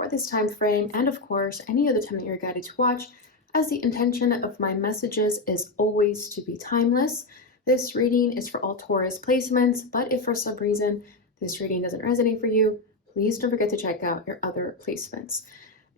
for this time frame, and of course, any other time that you're guided to watch, as the intention of my messages is always to be timeless. This reading is for all Taurus placements, but if for some reason this reading doesn't resonate for you, please don't forget to check out your other placements.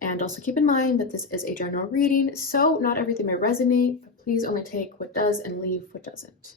And also keep in mind that this is a general reading, so not everything may resonate, but please only take what does and leave what doesn't.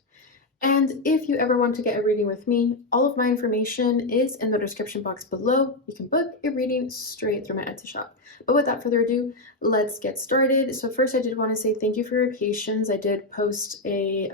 And if you ever want to get a reading with me, all of my information is in the description box below. You can book a reading straight through my Etsy shop. But without further ado, let's get started. So first, I did want to say thank you for your patience. I did post a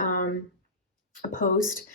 post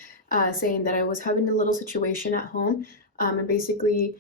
saying that I was having a little situation at home, and basically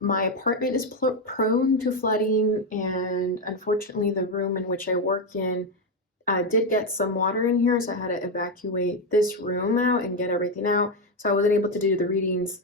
my apartment is prone to flooding, and unfortunately the room in which I work in did get some water in here, so I had to evacuate this room out and get everything out, so I wasn't able to do the readings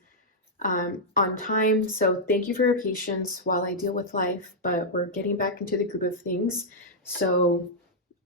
on time. So thank you for your patience while I deal with life, but we're getting back into the groove of things, so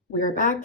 we're back.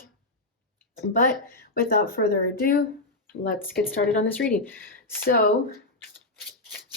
But without further ado, let's get started on this reading. So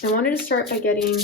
I wanted to start by getting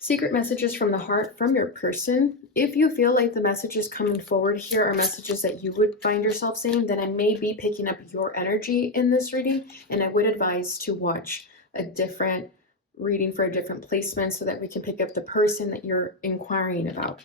secret messages from the heart from your person. If you feel like the messages coming forward here are messages that you would find yourself saying, then I may be picking up your energy in this reading, and I would advise to watch a different reading for a different placement so that we can pick up the person that you're inquiring about.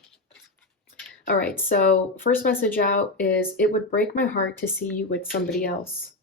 All right, so first message out is, it would break my heart to see you with somebody else.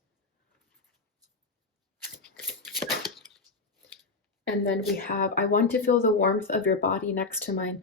And then we have, I want to feel the warmth of your body next to mine.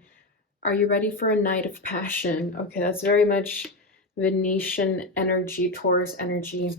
Are you ready for a night of passion? Okay, that's very much Venetian energy, Taurus energy.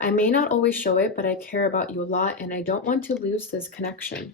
I may not always show it, but I care about you a lot, and I don't want to lose this connection.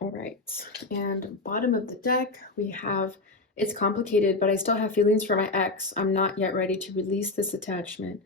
All right, and bottom of the deck, we have, it's complicated, but I still have feelings for my ex. I'm not yet ready to release this attachment.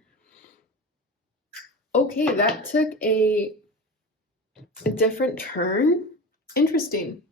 Okay, that took a different turn. Interesting.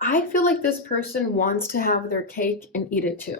I feel like this person wants to have their cake and eat it too.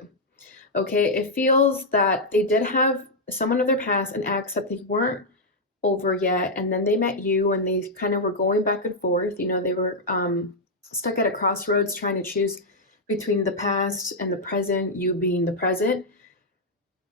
Okay, it feels that they did have someone of their past, an ex that they weren't over yet, and then they met you and they kind of were going back and forth. You know, they were stuck at a crossroads trying to choose between the past and the present, you being the present.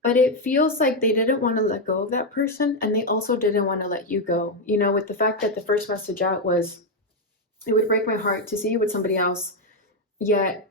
But it feels like they didn't want to let go of that person, and they also didn't want to let you go. You know, with the fact that the first message out was, it would break my heart to see you with somebody else, yet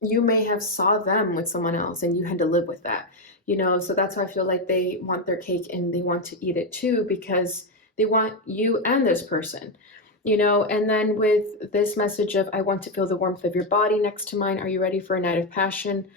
you may have saw them with someone else and you had to live with that. You know, so that's why I feel like they want their cake and they want to eat it too, because they want you and this person. You know, and then with this message of, I want to feel the warmth of your body next to mine. Are you ready for a night of passion?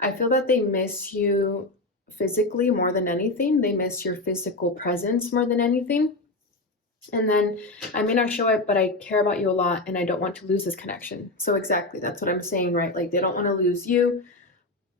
I feel that they miss you physically more than anything. They miss your physical presence more than anything. And then, I may not show it, but I care about you a lot and I don't want to lose this connection. So exactly, that's what I'm saying, right? Like, they don't want to lose you,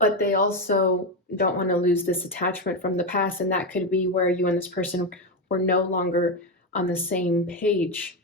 but they also don't want to lose this attachment from the past. And that could be where you and this person were no longer on the same page.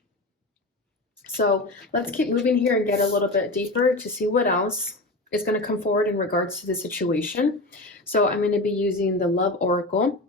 So let's keep moving here and get a little bit deeper to see what else is going to come forward in regards to the situation. So I'm going to be using the Love Oracle.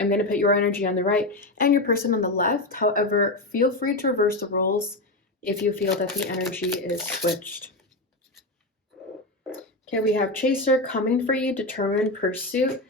I'm going to put your energy on the right and your person on the left. However, feel free to reverse the roles if you feel that the energy is switched. Okay, we have Chaser, coming for you, determined, pursuit.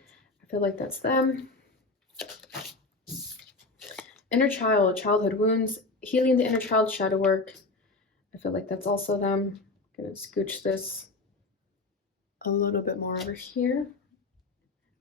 I feel like that's them. Inner child, childhood wounds, healing the inner child, shadow work. I feel like that's also them. I'm going to scooch this a little bit more over here.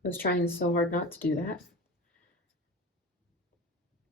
I was trying so hard not to do that.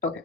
Okay.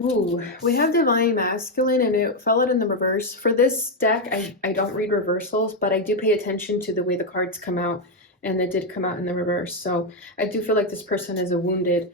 Ooh, we have Divine Masculine, and it fell out in the reverse. For this deck, I don't read reversals, but I do pay attention to the way the cards come out, and it did come out in the reverse. So I do feel like this person is a wounded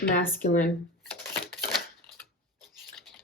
masculine.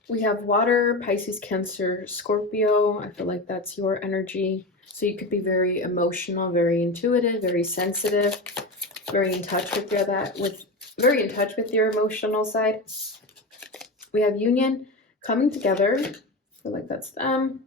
We have Water, Pisces, Cancer, Scorpio. I feel like that's your energy. So you could be very emotional, very intuitive, very sensitive, very in touch with very in touch with your emotional side. We have Union, coming together. I feel like that's them.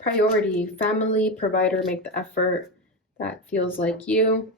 Priority, family, provider, make the effort. That feels like you.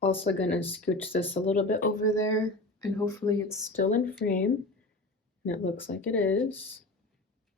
Also gonna scooch this a little bit over there, and hopefully it's still in frame. And it looks like it is.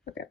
Okay.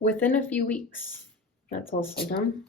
Within a few weeks. That's also them.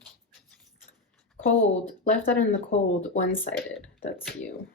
Cold, left out in the cold, one-sided. That's you.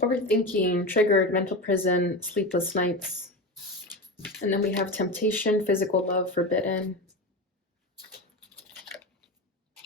Overthinking, triggered, mental prison, sleepless nights. And then we have temptation, physical love, forbidden.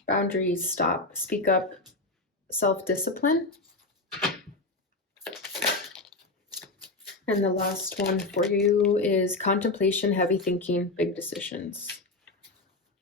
Boundaries, stop, speak up, self-discipline. And the last one for you is contemplation, heavy thinking, big decisions.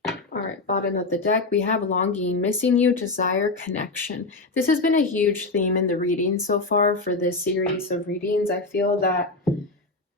All right, bottom of the deck, we have longing, missing you, desire, connection. This has been a huge theme in the reading so far for this series of readings. I feel that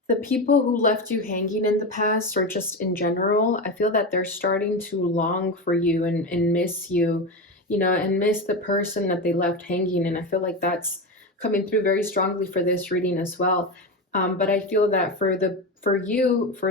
the people who left you hanging in the past, or just in general, I feel that they're starting to long for you and miss you, and miss the person that they left hanging. And I feel like that's coming through very strongly for this reading as well. But I feel that for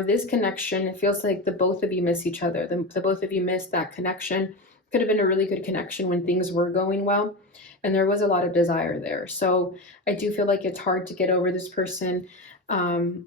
this connection, it feels like the both of you miss each other. The both of you miss that connection. Could have been a really good connection when things were going well, and there was a lot of desire there. So I do feel like it's hard to get over this person, and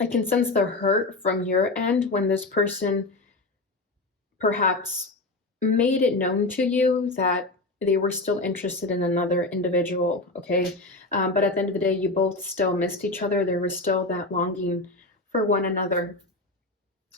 I can sense the hurt from your end when this person perhaps made it known to you that they were still interested in another individual, okay? But at the end of the day, you both still missed each other. There was still that longing for one another.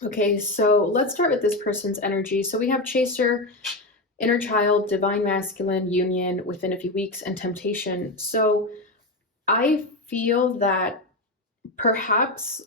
Okay, so let's start with this person's energy. So we have chaser, inner child, divine masculine, union within a few weeks, and temptation. So I feel that perhaps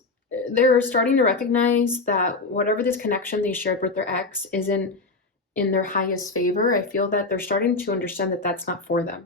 they're starting to recognize that whatever this connection they shared with their ex isn't in their highest favor. I feel that they're starting to understand that that's not for them.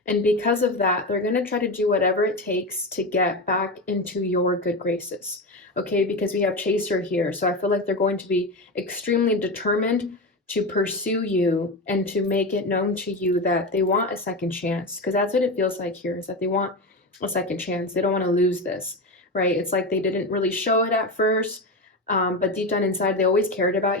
And because of that, they're going to try to do whatever it takes to get back into your good graces. Okay, because we have chaser here. So I feel like they're going to be extremely determined to pursue you and to make it known to you that they want a second chance. Because that's what it feels like here, is that they want a second chance. They don't want to lose this, right? It's like they didn't really show it at first, but deep down inside, they always cared about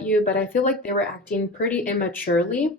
you. But I feel like they were acting pretty immaturely.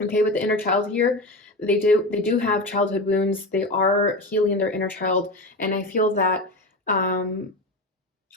Okay, with the inner child here, they do have childhood wounds. They are healing their inner child, and I feel that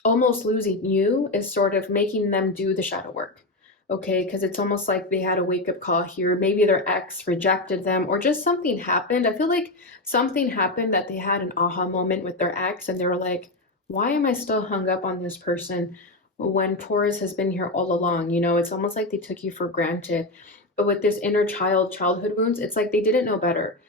almost losing you is sort of making them do the shadow work. Okay, because it's almost like they had a wake-up call here. Maybe their ex rejected them, or just something happened. I feel like something happened that they had an aha moment with their ex, and they were like, why am I still hung up on this person when Taurus has been here all along? It's almost like they took you for granted. But with this inner childhood wounds, it's like they didn't know better,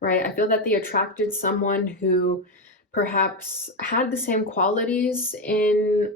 right? I feel that they attracted someone who perhaps had the same qualities in,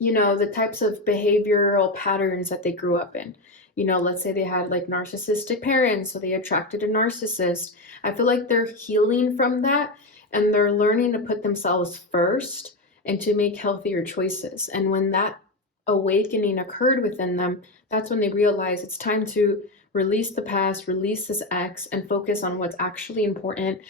the types of behavioral patterns that they grew up in. Let's say they had like narcissistic parents, so they attracted a narcissist. I feel like they're healing from that, and they're learning to put themselves first and to make healthier choices. And when that awakening occurred within them, that's when they realize it's time to release the past, release this ex, and focus on what's actually important.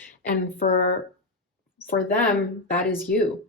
And for them, that is you.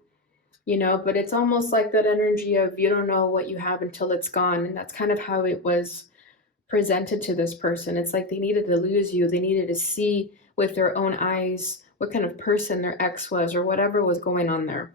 But it's almost like that energy of you don't know what you have until it's gone. And that's kind of how it was presented to this person. It's like they needed to lose you. They needed to see with their own eyes what kind of person their ex was, or whatever was going on there.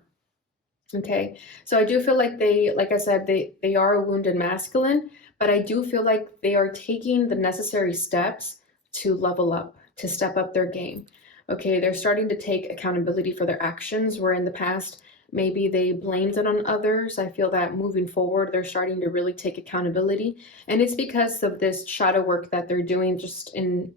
Okay, so I do feel like like I said, they are a wounded masculine, but I do feel like they are taking the necessary steps to level up, to step up their game. Okay, they're starting to take accountability for their actions, where in the past, maybe they blamed it on others. I feel that moving forward, they're starting to really take accountability. And it's because of this shadow work that they're doing just in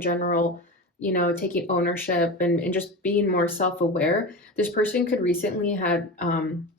general, taking ownership and just being more self-aware. This person could recently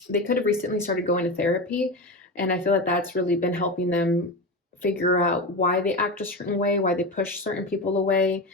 they could have recently started going to therapy. And I feel that that's really been helping them figure out why they act a certain way, why they push certain people away,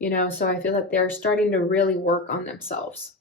so I feel that they're starting to really work on themselves.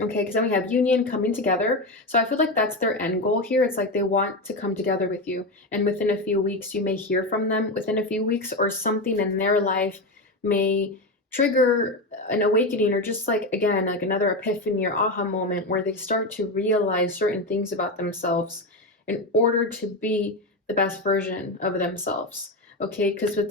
Okay, because then we have union, coming together. So I feel like that's their end goal here. It's like they want to come together with you. And within a few weeks, you may hear from them within a few weeks, or something in their life may trigger an awakening, or just like, again, like another epiphany or aha moment where they start to realize certain things about themselves in order to be the best version of themselves. Okay, because with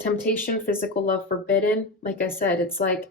temptation, physical love forbidden, like I said, it's like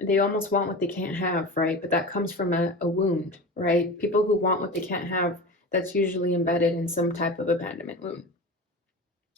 they almost want what they can't have, right? But that comes from a wound, right? People who want what they can't have, that's usually embedded in some type of abandonment wound.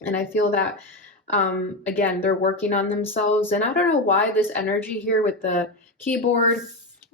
And I feel that, again, they're working on themselves. And I don't know why this energy here with the keyboard,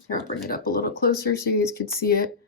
here, I'll bring it up a little closer so you guys could see it.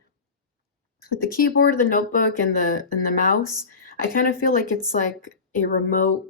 With the keyboard, the notebook, and the mouse, I kind of feel like it's like a remote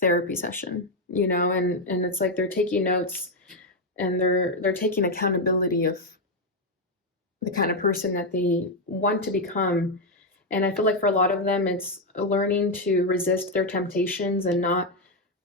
therapy session, you know, and it's like they're taking notes and they're taking accountability of the kind of person that they want to become. And I feel like for a lot of them, it's learning to resist their temptations and not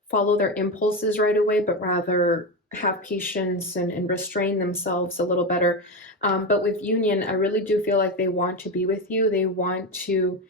follow their impulses right away, but rather have patience and restrain themselves a little better. But with union, I really do feel like they want to be with you. They want to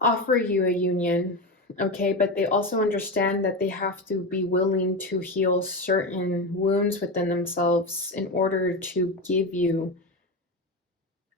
offer you a union, okay? But they also understand that they have to be willing to heal certain wounds within themselves in order to give you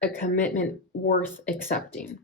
a commitment worth accepting.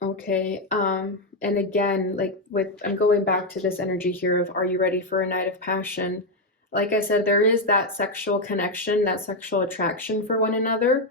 Okay, and again, like I'm going back to this energy here of, are you ready for a night of passion? Like I said, there is that sexual connection, that sexual attraction for one another.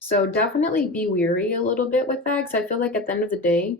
So definitely be weary a little bit with that, because I feel like at the end of the day,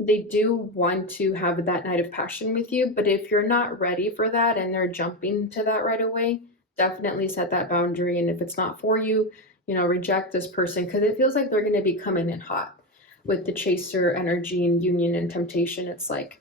they do want to have that night of passion with you. But if you're not ready for that and they're jumping to that right away, definitely set that boundary. And if it's not for you, you know, reject this person, because it feels like they're going to be coming in hot with the chaser energy and union and temptation. It's like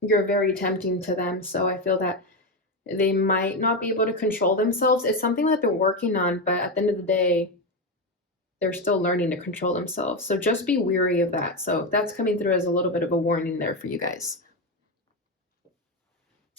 you're very tempting to them. So I feel that they might not be able to control themselves. It's something that they're working on, but at the end of the day, they're still learning to control themselves. So just be weary of that. So that's coming through as a little bit of a warning there for you guys.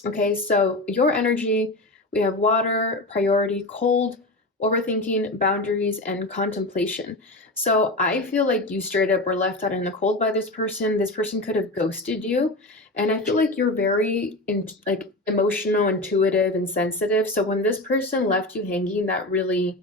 Okay, so your energy, we have water, priority, cold, overthinking, boundaries, and contemplation. So I feel like you straight up were left out in the cold by this person. This person could have ghosted you. And I feel like you're very like emotional, intuitive, and sensitive. So when this person left you hanging, that really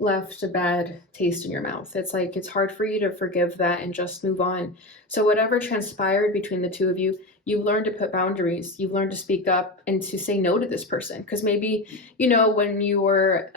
left a bad taste in your mouth. It's like it's hard for you to forgive that and just move on. So whatever transpired between the two of you, you've learned to put boundaries. You've learned to speak up and to say no to this person. Because maybe, you know, when you were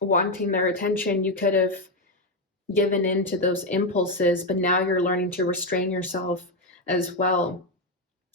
wanting their attention, you could have given in to those impulses, but now you're learning to restrain yourself as well.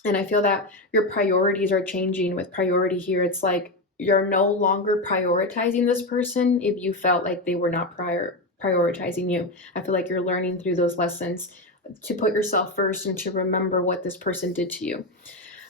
And I feel that your priorities are changing. With priority here, it's like you're no longer prioritizing this person if you felt like they were not prioritizing you. I feel like you're learning through those lessons to put yourself first and to remember what this person did to you.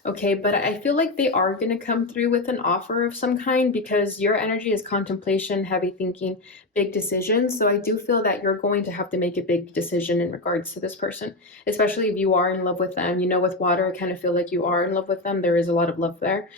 Okay, but I feel like they are going to come through with an offer of some kind, because your energy is contemplation, heavy thinking, big decisions. So I do feel that you're going to have to make a big decision in regards to this person, especially if you are in love with them. You know, with water, I kind of feel like you are in love with them. There is a lot of love there.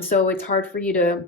So it's hard for you to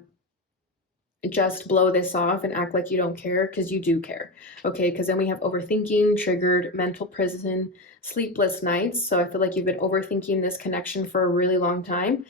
just blow this off and act like you don't care, because you do care. Okay, because then we have overthinking, triggered, mental prison, sleepless nights. So I feel like you've been overthinking this connection for a really long time,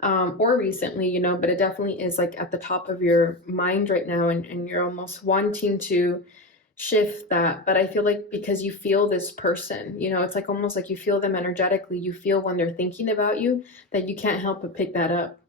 or recently, you know, but it definitely is like at the top of your mind right now, and you're almost wanting to shift that. But I feel like because you feel this person, you know, it's like almost like you feel them energetically, you feel when they're thinking about you, that you can't help but pick that up.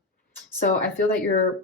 So I feel that you're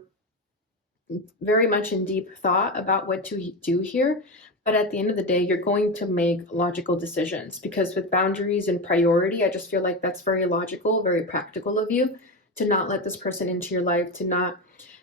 very much in deep thought about what to do here. But at the end of the day, you're going to make logical decisions, because with boundaries and priority, I just feel like that's very logical, very practical of you to not let this person into your life, to not,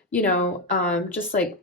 you know, just like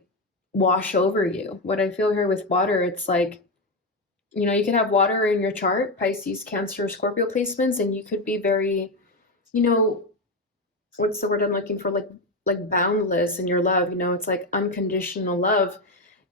wash over you. What I feel here with water, it's like, you know, you can have water in your chart, Pisces, Cancer, Scorpio placements, and you could be very, you know, what's the word I'm looking for? Like boundless in your love, you know, it's like unconditional love,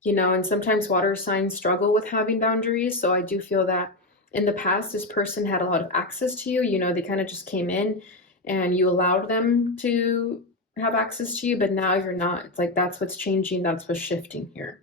you know, and sometimes water signs struggle with having boundaries. So I do feel that in the past, this person had a lot of access to you, you know, they kind of just came in and you allowed them to have access to you, but now you're not. It's like that's what's changing, that's what's shifting here.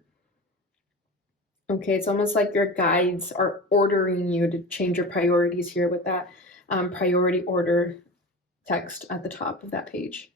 Okay, it's almost like your guides are ordering you to change your priorities here with that priority order text at the top of that page.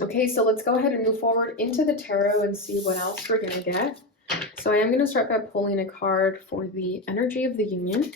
Okay, so let's go ahead and move forward into the tarot and see what else we're gonna get. So I am gonna start by pulling a card for the energy of the union.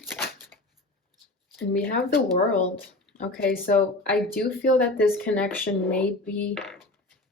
And we have the World. Okay, so I do feel that this connection may be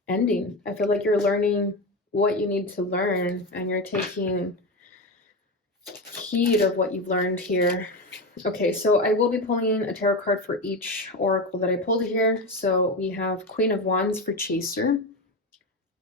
ending. I feel like you're learning what you need to learn and you're taking heed of what you've learned here. Okay, so I will be pulling a tarot card for each oracle that I pulled here. So we have Queen of Wands for Chaser.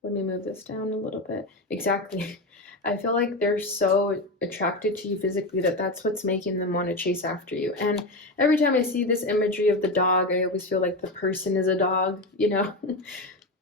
Let me move this down a little bit. Exactly. I feel like they're so attracted to you physically that that's what's making them want to chase after you. And every time I see this imagery of the dog, I always feel like the person is a dog, you know?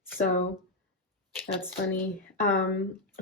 So that's funny.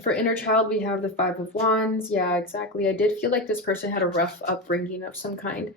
For inner child, we have the Five of Wands. Yeah, exactly. I did feel like this person had a rough upbringing of some kind.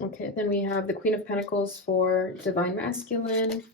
Okay, then we have the Queen of Pentacles for divine masculine,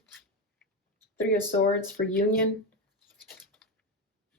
Three of Swords for union,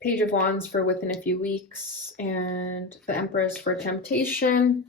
Page of Wands for within a few weeks, and the Empress for temptation.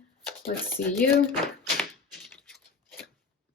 Let's see you.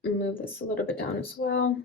Move this a little bit down as well.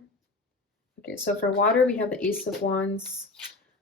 Okay, so for water, we have the Ace of Wands.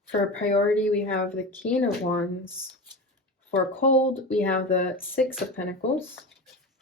For priority, we have the King of Wands. For cold, we have the Six of Pentacles.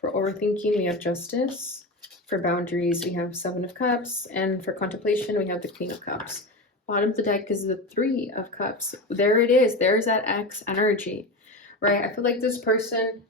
For overthinking, we have Justice. For boundaries, we have Seven of Cups. And for contemplation, we have the Queen of Cups. Bottom of the deck is the Three of Cups. There it is. There's that X energy, right? I feel like this person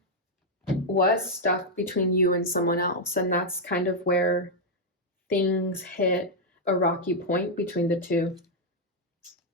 was stuck between you and someone else. And that's kind of where things hit a rocky point between the two.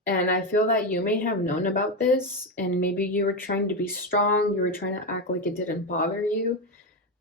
And I feel that you may have known about this and maybe you were trying to be strong. You were trying to act like it didn't bother you.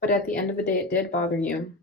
But at the end of the day, it did bother you.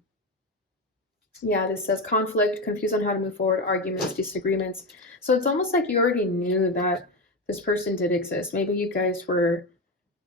Yeah, this says conflict, confused on how to move forward, arguments, disagreements. So it's almost like you already knew that this person did exist. Maybe you guys were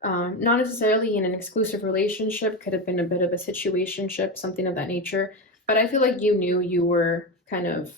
not necessarily in an exclusive relationship, could have been a bit of a situationship, something of that nature. But I feel like you knew you were kind of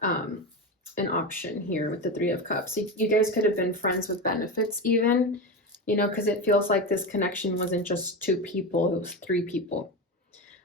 an option here with the Three of Cups. You guys could have been friends with benefits even, you know, because it feels like this connection wasn't just two people, it was three people.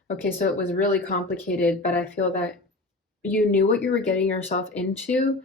Okay, so it was really complicated, but I feel that you knew what you were getting yourself into,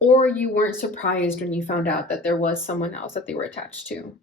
or you weren't surprised when you found out that there was someone else that they were attached to.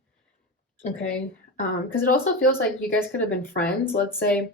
Okay, because it also feels like you guys could have been friends. Let's say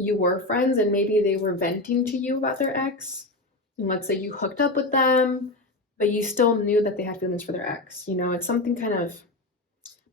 you were friends and maybe they were venting to you about their ex. And let's say you hooked up with them, but you still knew that they had feelings for their ex. You know, it's something kind of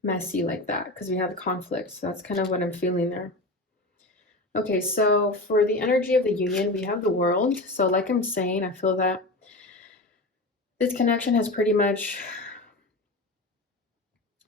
messy like that because we have the conflict. So that's kind of what I'm feeling there. Okay, so for the energy of the union, we have the World. So like I'm saying, I feel that this connection has pretty much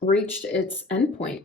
reached its endpoint.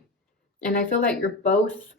And I feel that you've both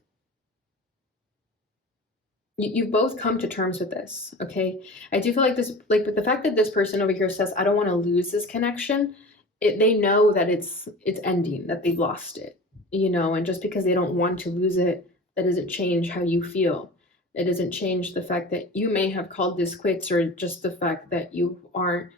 come to terms with this, okay? I do feel like this, like with the fact that this person over here says, I don't want to lose this connection, they know that it's ending, that they've lost it, you know, and just because they don't want to lose it, that doesn't change how you feel. It doesn't change the fact that you may have called this quits or just the fact that you aren't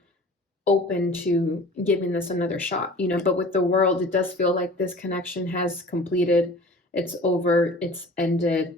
open to giving this another shot, you know. But with the World, it does feel like this connection has completed, it's over, it's ended.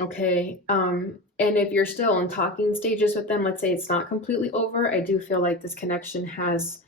Okay, and if you're still in talking stages with them, let's say it's not completely over, I do feel like this connection has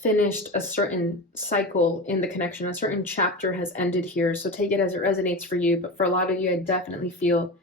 finished a certain cycle in the connection, a certain chapter has ended here. So take it as it resonates for you. But for a lot of you, I definitely feel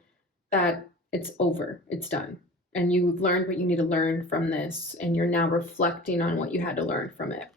that it's over, it's done. And you've learned what you need to learn from this, and you're now reflecting on what you had to learn from it.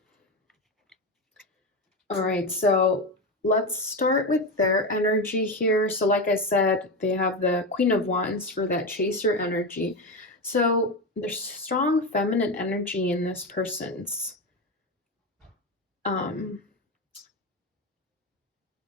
All right, so let's start with their energy here. So like I said, they have the Queen of Wands for that chaser energy. So there's strong feminine energy in this person's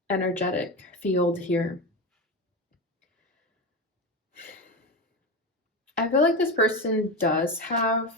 energetic field here. I feel like this person does have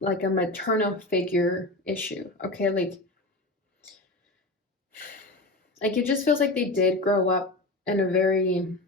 like a maternal figure issue, okay? Like it just feels like they did grow up in a very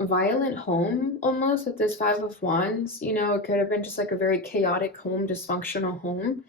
violent home almost with this Five of Wands, you know. It could have been just like a very chaotic home, dysfunctional home.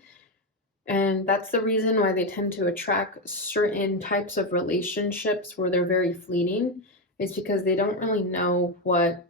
And that's the reason why they tend to attract certain types of relationships where they're very fleeting, is because they don't really know what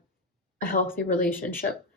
a healthy relationship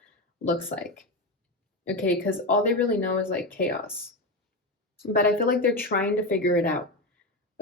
looks like. Okay, because all they really know is like chaos. But I feel like they're trying to figure it out.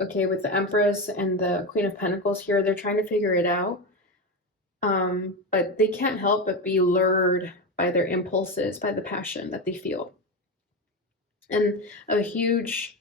Okay, with the Empress and the Queen of Pentacles here, they're trying to figure it out. But they can't help but be lured by their impulses, by the passion that they feel. And a huge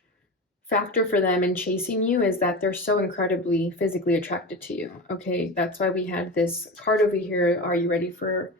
factor for them in chasing you is that they're so incredibly physically attracted to you. Okay, that's why we had this card over here. Are you ready for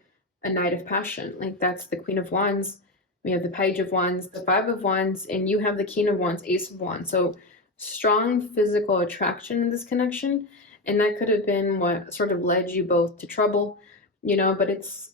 a night of passion? Like, that's the Queen of Wands. We have the Page of Wands, the Five of Wands, and you have the King of Wands, Ace of Wands. So strong physical attraction in this connection. And that could have been what sort of led you both to trouble, but it's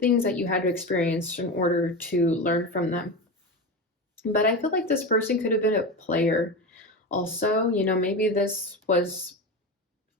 things that you had to experience in order to learn from them. But I feel like this person could have been a player also. Maybe this was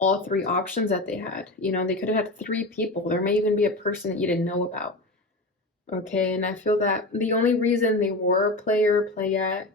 all three options that they had. They could have had three people. There may even be a person that you didn't know about. Okay, and I feel that the only reason they were a player, playette,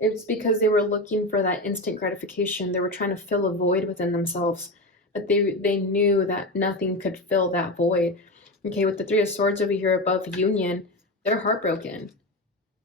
it's because they were looking for that instant gratification. They were trying to fill a void within themselves, but they knew that nothing could fill that void. Okay, with the Three of Swords over here above union, they're heartbroken.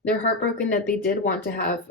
They're heartbroken that they did want to have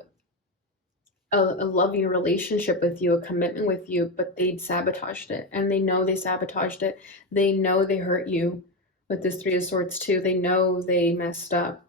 a loving relationship with you, a commitment with you, but they sabotaged it. And they know they sabotaged it. They know they hurt you with this Three of Swords too. They know they messed up.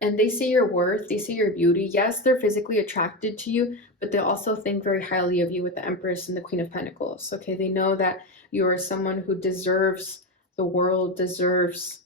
And they see your worth, they see your beauty. Yes, they're physically attracted to you, but they also think very highly of you with the Empress and the Queen of Pentacles. Okay, they know that you are someone who deserves the world, deserves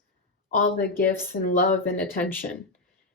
all the gifts and love and attention,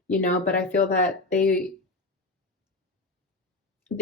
but I feel that they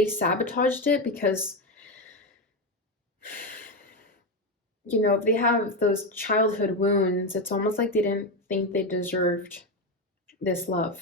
sabotaged it because if they have those childhood wounds, it's almost like they didn't think they deserved this love,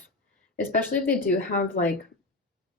especially if they do have like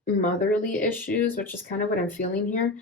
motherly issues, which is kind of what I'm feeling here.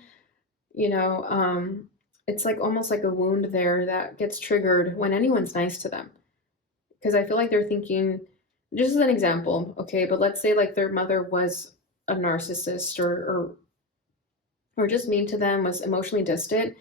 It's like almost like a wound there that gets triggered when anyone's nice to them, because I feel like they're thinking, just as an example, okay, but let's say like their mother was a narcissist or just mean to them, was emotionally distant,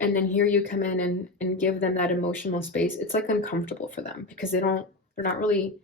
and then here you come in and give them that emotional space. It's like uncomfortable for them because they're not really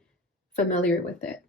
familiar with it.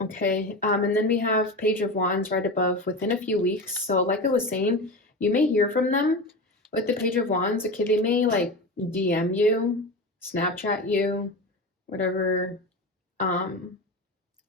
Okay, and then we have Page of Wands right above, within a few weeks. So like I was saying, you may hear from them with the Page of Wands. Okay, they may like DM you, Snapchat you, whatever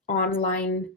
online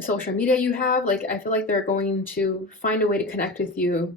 social media you have. Like, I feel like they're going to find a way to connect with you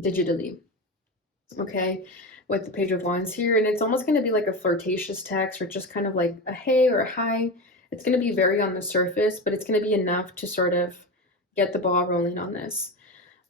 digitally. Okay, with the Page of Wands here, and it's almost going to be like a flirtatious text, or just kind of like a hey or a hi. It's going to be very on the surface, but it's going to be enough to sort of get the ball rolling on this.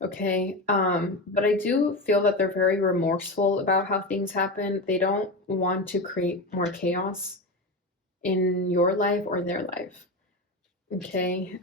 Okay, but I do feel that they're very remorseful about how things happen. They don't want to create more chaos in your life or their life. Okay,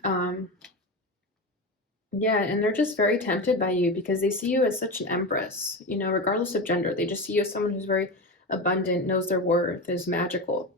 yeah, and they're just very tempted by you because they see you as such an empress, regardless of gender. They just see you as someone who's very abundant, knows their worth, is magical.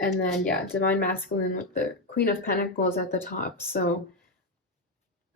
And then, yeah, divine masculine with the Queen of Pentacles at the top. So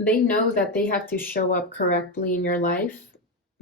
they know that they have to show up correctly in your life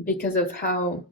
because of how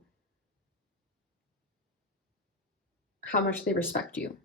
much they respect you.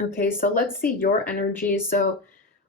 Okay, so let's see your energy. So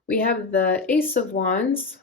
we have the Ace of Wands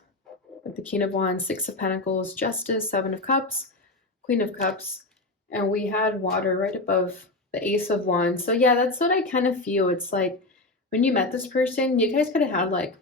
with the King of Wands, Six of Pentacles, Justice, Seven of Cups, Queen of Cups, and we had water right above the Ace of Wands. So yeah, that's what I kind of feel. It's like when you met this person, you guys could have had like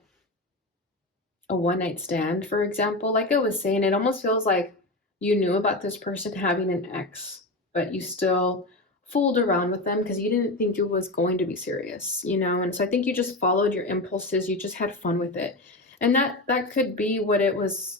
a one-night stand, for example. Like I was saying, it almost feels like you knew about this person having an ex, but you still fooled around with them because you didn't think it was going to be serious, And so I think you just followed your impulses. You just had fun with it. And that could be what it was,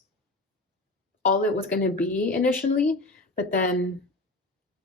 all it was going to be initially, but then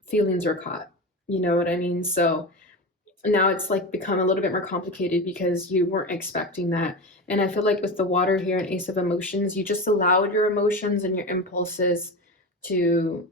feelings are caught. You know what I mean? So now it's like become a little bit more complicated because you weren't expecting that. And I feel like with the water here and Ace of Emotions, you just allowed your emotions and your impulses to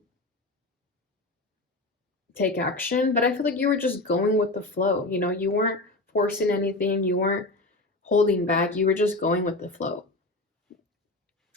take action, but I feel like you were just going with the flow. You know, you weren't forcing anything, you weren't holding back, you were just going with the flow.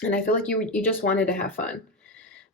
And I feel like you just wanted to have fun.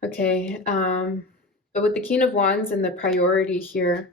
Okay, but with the King of Wands and the priority here,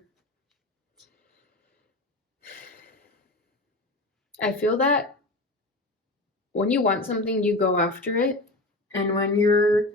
I feel that when you want something, you go after it. And when you're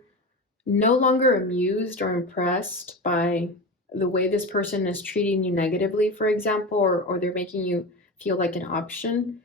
no longer amused or impressed by the way this person is treating you negatively, for example, or they're making you feel like an option,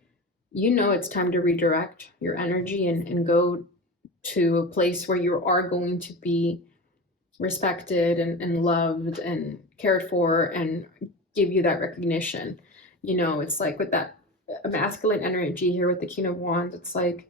you know it's time to redirect your energy and go to a place where you are going to be respected and loved and cared for and give you that recognition. You know, it's like with that masculine energy here with the King of Wands, it's like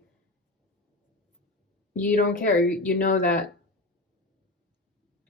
you don't care. You know that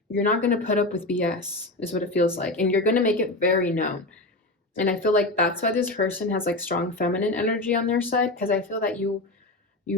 you're not going to put up with BS, is what it feels like. And you're going to make it very known. And I feel like that's why this person has like strong feminine energy on their side, because I feel that you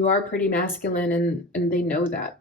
are pretty masculine and they know that.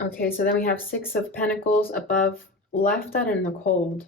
Okay, so then we have Six of Pentacles above, left out in the cold,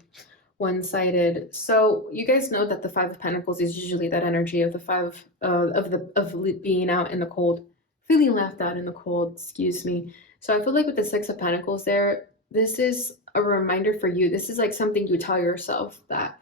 one-sided. So you guys know that the Five of Pentacles is usually that energy of the five of being out in the cold, feeling left out in the cold, excuse me. So I feel like with the Six of Pentacles there, this is a reminder for you. This is like something you tell yourself that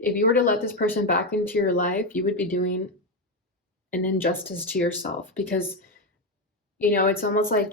if you were to let this person back into your life, you would be doing an injustice to yourself, because, you know, it's almost like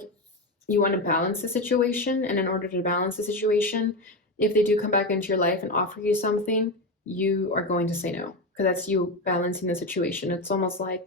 you want to balance the situation. And in order to balance the situation, if they do come back into your life and offer you something, you are going to say no, because that's you balancing the situation. It's almost like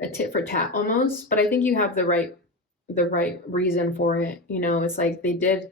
a tit for tat almost, but I think you have the right reason for it. You know, it's like they did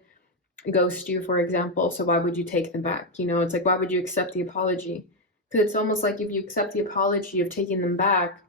ghost you, for example, so why would you take them back? You know, it's like, why would you accept the apology? Because it's almost like if you accept the apology of taking them back,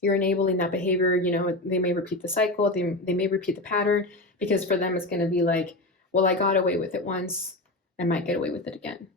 you're enabling that behavior. You know, they may repeat the cycle, they may repeat the pattern, because for them it's going to be like, well, I got away with it once, I might get away with it again.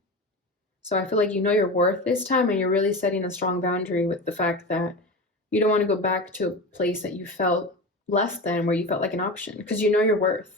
So I feel like you know your worth this time, and you're really setting a strong boundary with the fact that you don't want to go back to a place that you felt less than, where you felt like an option, because you know your worth.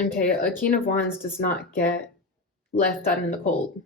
Okay, a King of Wands does not get left out in the cold.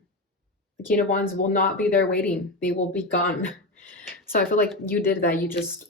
The King of Wands will not be there waiting. They will be gone. So I feel like you did that. You just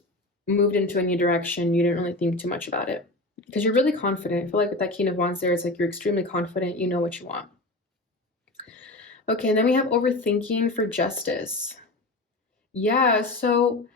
moved into a new direction. You didn't really think too much about it, because you're really confident. I feel like with that King of Wands there, it's like you're extremely confident. You know what you want. Okay, and then we have overthinking for Justice. Yeah, so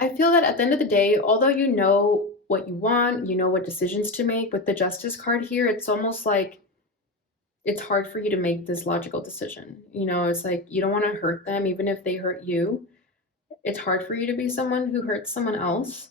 I feel that at the end of the day, although you know what you want, you know what decisions to make, with the Justice card here, it's almost like it's hard for you to make this logical decision. You know, it's like you don't want to hurt them, even if they hurt you. It's hard for you to be someone who hurts someone else.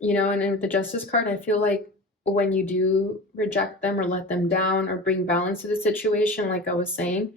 You know, and with the Justice card, I feel like when you do reject them or let them down or bring balance to the situation, like I was saying,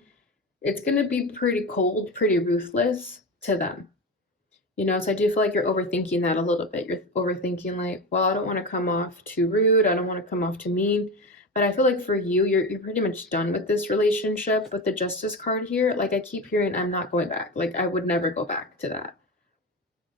it's going to be pretty cold, pretty ruthless to them. You know, so I do feel like you're overthinking that a little bit. You're overthinking like, well, I don't want to come off too rude. I don't want to come off too mean. But I feel like for you, you're pretty much done with this relationship. With the Justice card here, like I keep hearing, I'm not going back. Like I would never go back to that,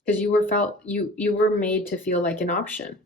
because you were made to feel like an option.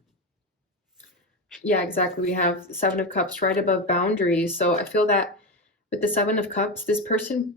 Yeah, exactly. We have the Seven of Cups right above boundaries. So I feel that with the Seven of Cups, this person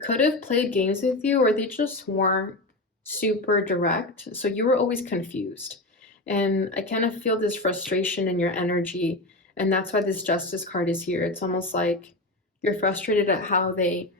could have played games with you, or they just weren't super direct. So you were always confused. And I kind of feel this frustration in your energy. And that's why this Justice card is here. It's almost like you're frustrated at how they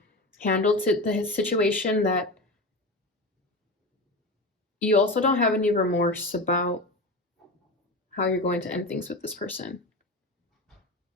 handled the situation, that you also don't have any remorse about how you're going to end things with this person,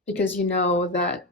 because you know that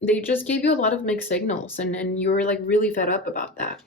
they just gave you a lot of mixed signals, and you were like really fed up about that.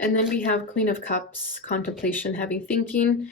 And then we have Queen of Cups, contemplation, heavy thinking.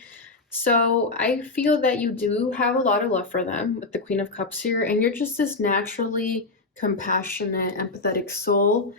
So I feel that you do have a lot of love for them with the Queen of Cups here, and you're just this naturally compassionate, empathetic soul.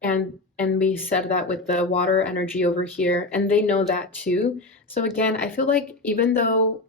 And we said that with the water energy over here, and they know that too. So again, I feel like even though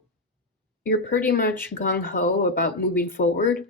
you're pretty much gung-ho about moving forward,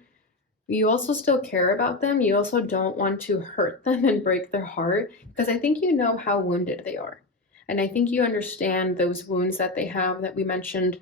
You also still care about them. You also don't want to hurt them and break their heart, because I think you know how wounded they are. And I think you understand those wounds that they have, that we mentioned,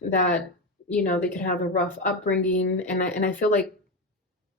that, they could have a rough upbringing. And I feel like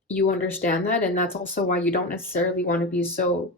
you understand that. And that's also why you don't necessarily want to be so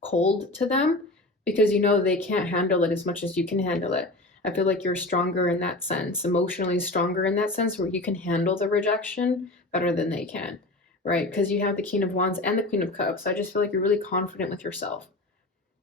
cold to them, because they can't handle it as much as you can handle it. I feel like you're stronger in that sense, emotionally stronger in that sense, where you can handle the rejection better than they can, right? Because you have the King of Wands and the Queen of Cups. So I just feel like you're really confident with yourself,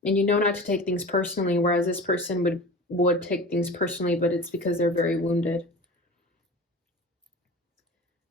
and you know not to take things personally, whereas this person would take things personally, but it's because they're very wounded.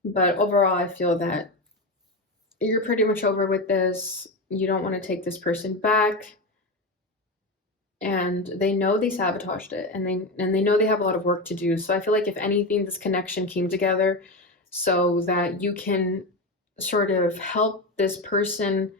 But overall, I feel that you're pretty much over with this. You don't want to take this person back, and they know they sabotaged it, and they know they have a lot of work to do. So I feel like if anything, this connection came together so that you can sort of help this person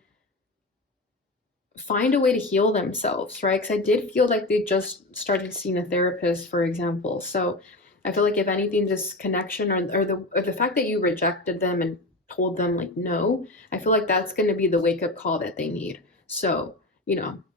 find a way to heal themselves, right? Because I did feel like they just started seeing a therapist, for example. So I feel like if anything, this connection, or the fact that you rejected them and told them like no, I feel like that's going to be the wake-up call that they need. So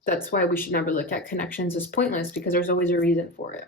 that's why we should never look at connections as pointless, because there's always a reason for it.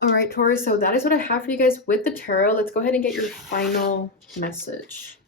All right, Taurus, so that is what I have for you guys with the tarot. Let's go ahead and get your final message.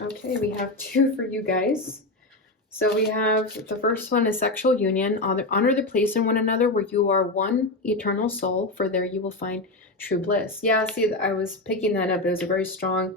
Okay, we have 2 for you guys. So we have, the first one is sexual union. Honor the place in one another where you are one eternal soul, for there you will find true bliss. Yeah, see, I was picking that up. It was a very strong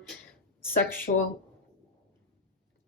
sexual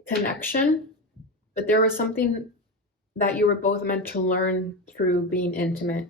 connection, but there was something that you were both meant to learn through being intimate.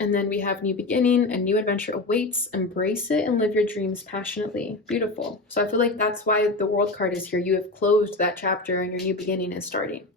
And then we have new beginning, a new adventure awaits. Embrace it and live your dreams passionately. Beautiful. So I feel like that's why the World card is here. You have closed that chapter and your new beginning is starting.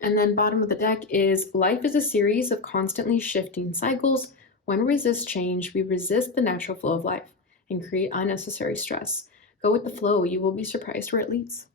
And then bottom of the deck is, life is a series of constantly shifting cycles. When we resist change, we resist the natural flow of life and create unnecessary stress. Go with the flow. You will be surprised where it leads.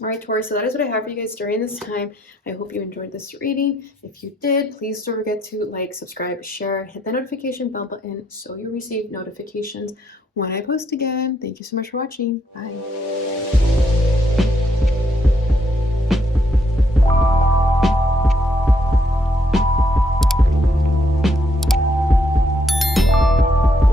All right, Taurus, so that is what I have for you guys during this time. I hope you enjoyed this reading. If you did, please don't forget to like, subscribe, share, hit the notification bell button so you receive notifications when I post again. Thank you so much for watching. Bye.